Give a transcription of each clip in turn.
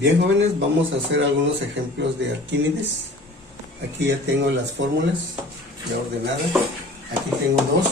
Bien, jóvenes, vamos a hacer algunos ejemplos de Arquímedes. Aquí ya tengo las fórmulas ya ordenadas. Aquí tengo dos.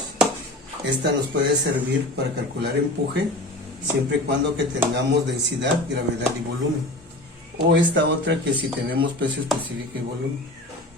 Esta nos puede servir para calcular empuje, siempre y cuando que tengamos densidad, gravedad y volumen. O esta otra que si tenemos peso específico y volumen.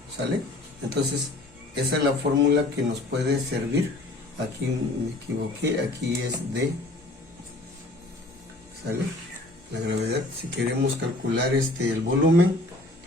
¿Sale? Entonces, esa es la fórmula que nos puede servir. Aquí me equivoqué, aquí es D. ¿Sale? La gravedad. Si queremos calcular el volumen,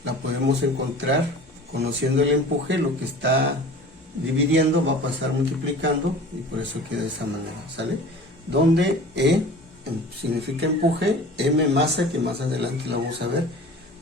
la podemos encontrar conociendo el empuje. Lo que está dividiendo va a pasar multiplicando y por eso queda de esa manera. ¿Sale? Donde E significa empuje, M masa, que más adelante la vamos a ver,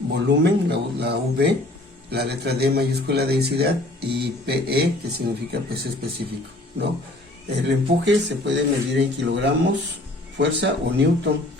volumen, la V, la letra D mayúscula, densidad, y PE, que significa peso específico, ¿no? El empuje se puede medir en kilogramos, fuerza o newton.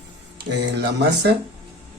La masa,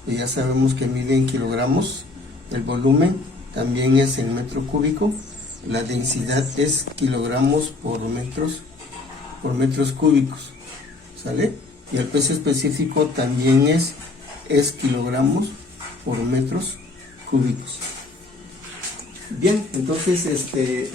ya sabemos que mide en kilogramos. El volumen también es en metro cúbico. La densidad es kilogramos por metros cúbicos. ¿Sale? Y el peso específico también es kilogramos por metros cúbicos. Bien, entonces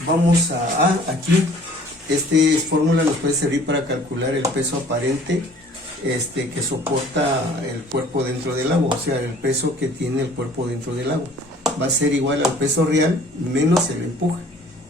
vamos a aquí. Esta fórmula nos puede servir para calcular el peso aparente que soporta el cuerpo dentro del agua, o sea, el peso que tiene el cuerpo dentro del agua. Va a ser igual al peso real menos el empuje.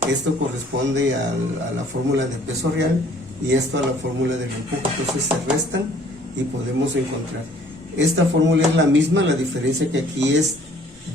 Esto corresponde a la fórmula del peso real y esto a la fórmula del empuje. Entonces se restan y podemos encontrar. Esta fórmula es la misma, la diferencia que aquí es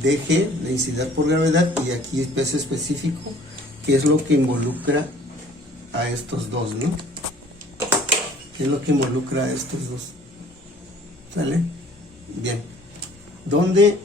dg, densidad por gravedad, y aquí es peso específico, que es lo que involucra a estos dos, ¿no? ¿Qué es lo que involucra a estos dos? ¿Sale? Bien. Donde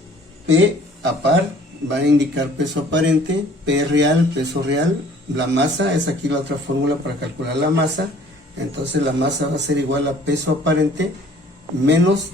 P a par va a indicar peso aparente, P real, peso real, la masa es aquí la otra fórmula para calcular la masa. Entonces la masa va a ser igual a peso aparente más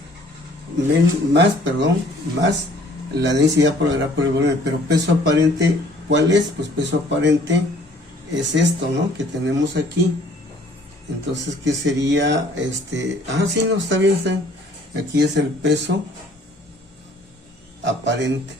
la densidad por el volumen. Pero peso aparente, ¿cuál es? Pues peso aparente es esto, ¿no? Que tenemos aquí. Entonces, ¿qué sería sí, no, está bien, está bien. Aquí es el peso aparente.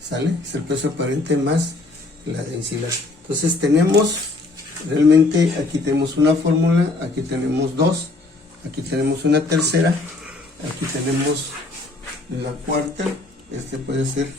¿Sale? Es el peso aparente más la densidad. Entonces tenemos, realmente aquí tenemos una fórmula, aquí tenemos dos, aquí tenemos una tercera, aquí tenemos la cuarta, puede ser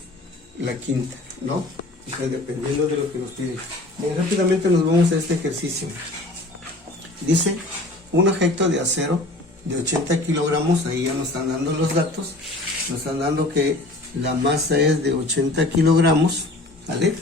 la quinta, ¿no? O sea, dependiendo de lo que nos piden. Bien, rápidamente nos vamos a este ejercicio. Dice, un objeto de acero de 80 kilogramos, ahí ya nos están dando los datos, nos están dando que la masa es de 80 kilogramos, ¿vale?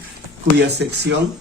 Cuya sección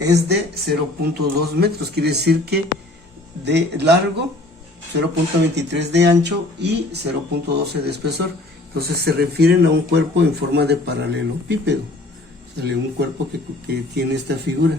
es de 0.2 metros, quiere decir que de largo, 0.23 de ancho y 0.12 de espesor. Entonces se refieren a un cuerpo en forma de paralelepípedo, ¿sale? Un cuerpo que tiene esta figura,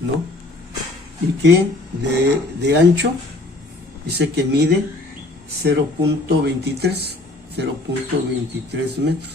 ¿no? Y que de ancho dice que mide 0.23 metros.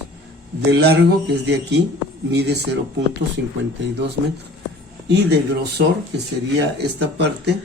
De largo, que es de aquí, mide 0.52 metros. Y de grosor, que sería esta parte,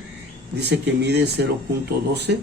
dice que mide 0.12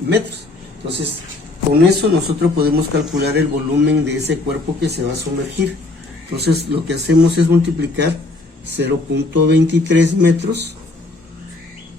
metros. Entonces, con eso nosotros podemos calcular el volumen de ese cuerpo que se va a sumergir. Entonces, lo que hacemos es multiplicar 0.23 metros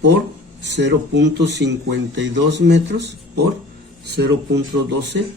por 0.52 metros por 0.12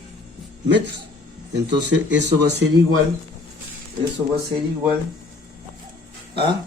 metros. Entonces eso va a ser igual a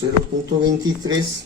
0.23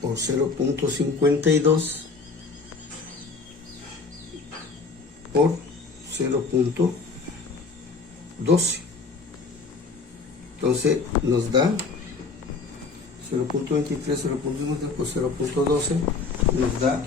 por 0.52 por 0.12. Entonces nos da 0.23, 0.9 por 0.12, nos da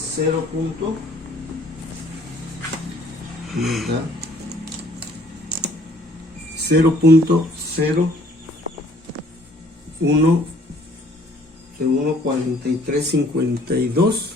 0.014352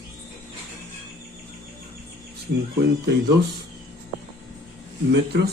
metros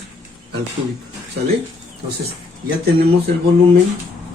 al cúbico. ¿Sale? Entonces ya tenemos el volumen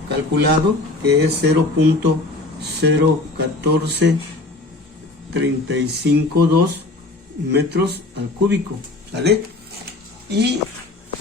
calculado, que es 0.014352 metros al cúbico, ¿sale? Y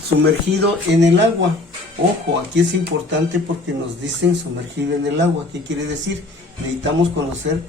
sumergido en el agua. Ojo, aquí es importante porque nos dicen sumergido en el agua. ¿Qué quiere decir? Necesitamos conocer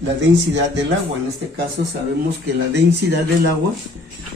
la densidad del agua. En este caso sabemos que la densidad del agua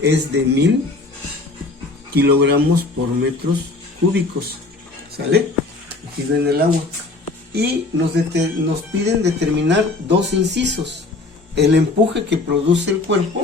es de 1000 kilogramos por metros cúbicos, ¿sale? Sumergido en el agua. Y nos piden determinar dos incisos: el empuje que produce el cuerpo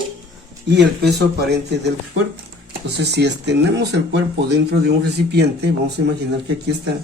y el peso aparente del cuerpo. Entonces, si tenemos el cuerpo dentro de un recipiente, vamos a imaginar que aquí está,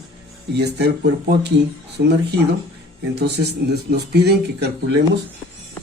y está el cuerpo aquí sumergido. Entonces nos piden que calculemos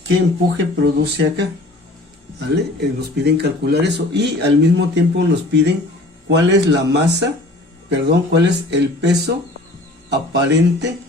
qué empuje produce acá, ¿vale? Nos piden calcular eso, y al mismo tiempo nos piden cuál es la masa, cuál es el peso aparente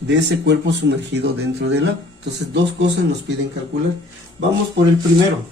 de ese cuerpo sumergido dentro del agua. Entonces, dos cosas nos piden calcular. Vamos por el primero,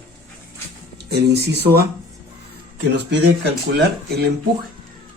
el inciso A, que nos pide calcular el empuje.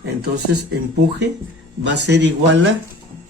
Entonces, empuje va a ser igual a,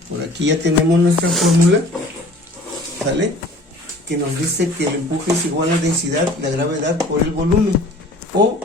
por aquí ya tenemos nuestra fórmula, ¿vale? Que nos dice que el empuje es igual a la densidad, la gravedad por el volumen, o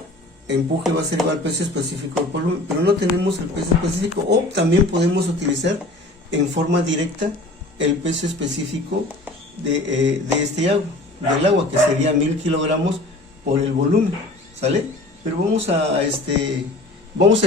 empuje va a ser igual al peso específico del volumen, pero no tenemos el peso específico. O también podemos utilizar en forma directa el peso específico de este agua, del agua, que sería 1000 kilogramos por el volumen, ¿sale? Pero vamos a emplear vamos a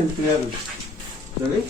emplearlo, ¿sale?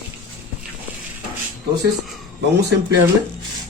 Entonces vamos a emplearla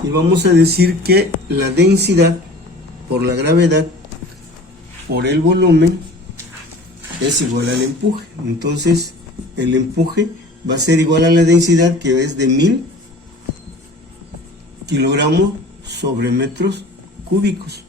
y vamos a decir que la densidad por la gravedad por el volumen es igual al empuje. Entonces el empuje va a ser igual a la densidad, que es de 1000 kilogramos sobre metros cúbicos,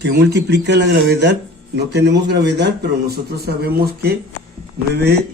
que multiplica la gravedad. No tenemos gravedad, pero nosotros sabemos que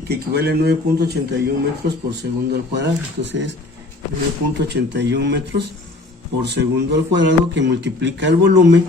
equivale a 9.81 metros por segundo al cuadrado. Entonces 9.81 metros por segundo al cuadrado, que multiplica el volumen,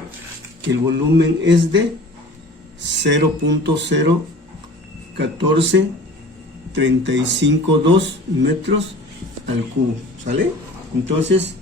que el volumen es de 0.014352 metros al cubo, ¿sale? Entonces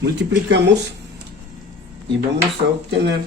multiplicamos y vamos a obtener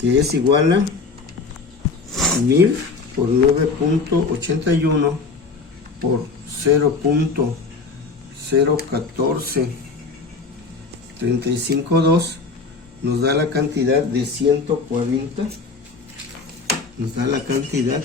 que es igual a 1000 por 9.81 por 0.014352, nos da la cantidad de 140, nos da la cantidad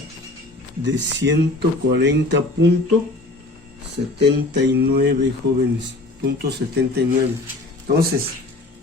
de 140.79, jóvenes, .79. Entonces,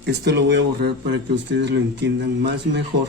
esto lo voy a borrar para que ustedes lo entiendan más mejor.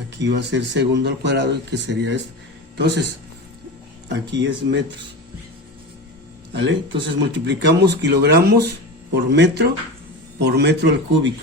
Aquí va a ser segundo al cuadrado, que sería esto. Entonces, aquí es metros, ¿vale? Entonces multiplicamos kilogramos por metro al cúbico.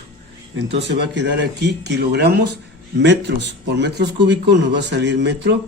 Entonces va a quedar aquí kilogramos, metros por metros cúbicos, nos va a salir metro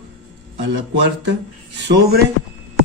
a la cuarta sobre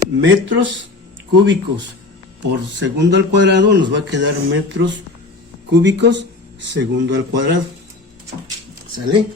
metros cúbicos por segundo al cuadrado, nos va a quedar metros cúbicos segundo al cuadrado, ¿sale?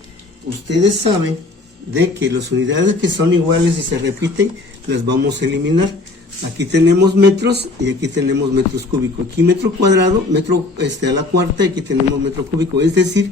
Ustedes saben de que las unidades que son iguales y se repiten las vamos a eliminar. Aquí tenemos metros y aquí tenemos metros cúbicos. Aquí metro cuadrado, metro a la cuarta, y aquí tenemos metro cúbico. Es decir,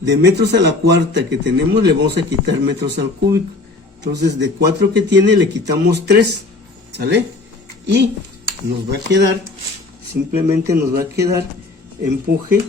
de metros a la cuarta que tenemos le vamos a quitar metros al cúbico. Entonces de 4 que tiene le quitamos 3, ¿sale? Y nos va a quedar, simplemente nos va a quedar, empuje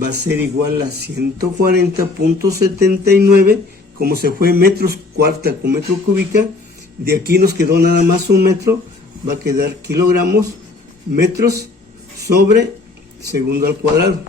va a ser igual a 140.79, como se fue metros cuarta con metro cúbica, de aquí nos quedó nada más un metro, va a quedar kilogramos, metros sobre segundo al cuadrado.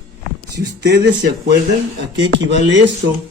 Si ustedes se acuerdan, ¿a qué equivale esto?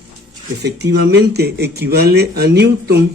Efectivamente, equivale a Newton,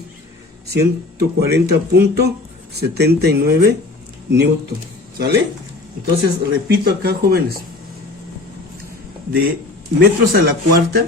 140.79 Newton, ¿sale? Entonces, repito acá, jóvenes, de metros a la cuarta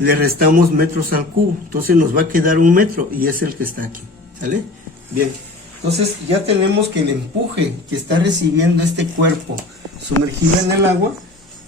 le restamos metros al cubo, entonces nos va a quedar un metro, y es el que está aquí, ¿sale? Bien, entonces ya tenemos que el empuje que está recibiendo este cuerpo sumergido en el agua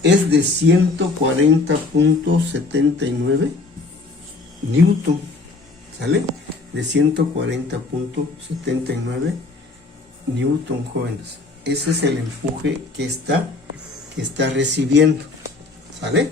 es de 140.79 Newton, ¿sale? De 140.79 Newton, jóvenes. Ese es el empuje que está recibiendo, ¿sale?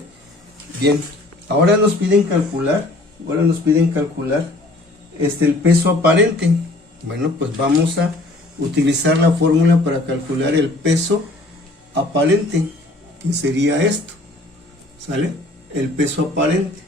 Bien, ahora nos piden calcular, el peso aparente. Bueno, pues vamos a utilizar la fórmula para calcular el peso aparente, que sería esto, ¿sale? El peso aparente.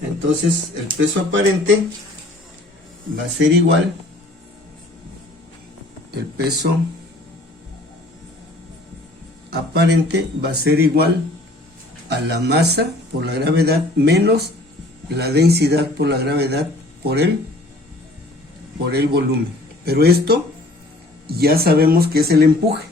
Entonces, el peso aparente va a ser igual, el peso aparente va a ser igual a la masa por la gravedad menos la densidad por la gravedad por el volumen. Pero esto ya sabemos que es el empuje,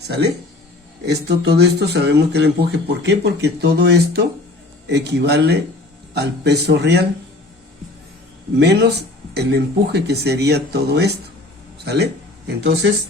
¿sale? Todo esto sabemos que es el empuje. ¿Por qué? Porque todo esto equivale al peso real menos el empuje, que sería todo esto, ¿sale? Entonces,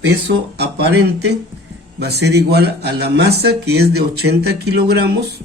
peso aparente va a ser igual a la masa, que es de 80 kilogramos,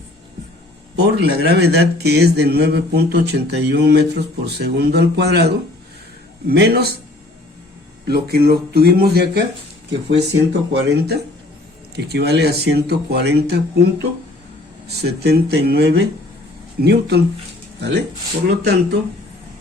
por la gravedad, que es de 9.81 metros por segundo al cuadrado, menos lo que obtuvimos de acá, que fue 140, que equivale a 140.79 newton, ¿vale? Por lo tanto,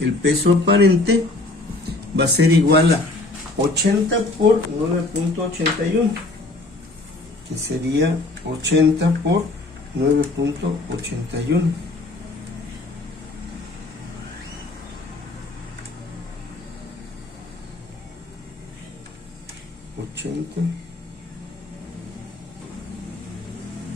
el peso aparente va a ser igual a 80 por 9.81, que sería 80 por 9.81.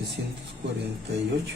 $748.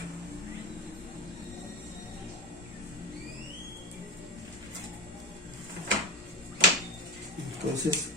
Entonces,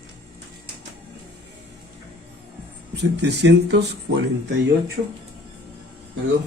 748, perdón,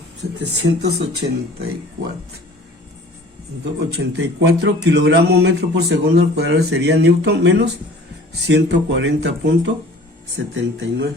84 kilogramos metro por segundo al cuadrado sería newton menos 140.79.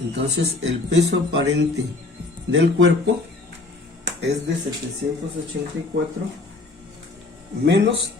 Entonces, el peso aparente del cuerpo es de 784 menos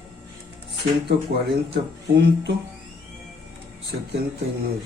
140.79,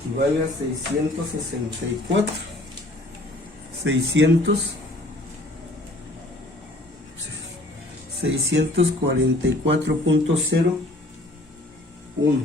equivale a 644.01,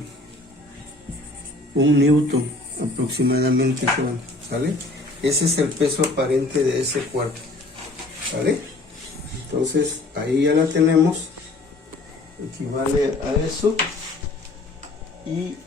un newton aproximadamente, ¿sale? Ese es el peso aparente de ese cuerpo, ¿sale? Entonces, ahí ya la tenemos, equivale a eso, y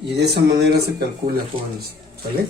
de esa manera se calcula, jóvenes, ¿sale?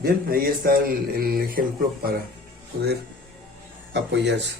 Bien, ahí está el ejemplo para poder apoyarse.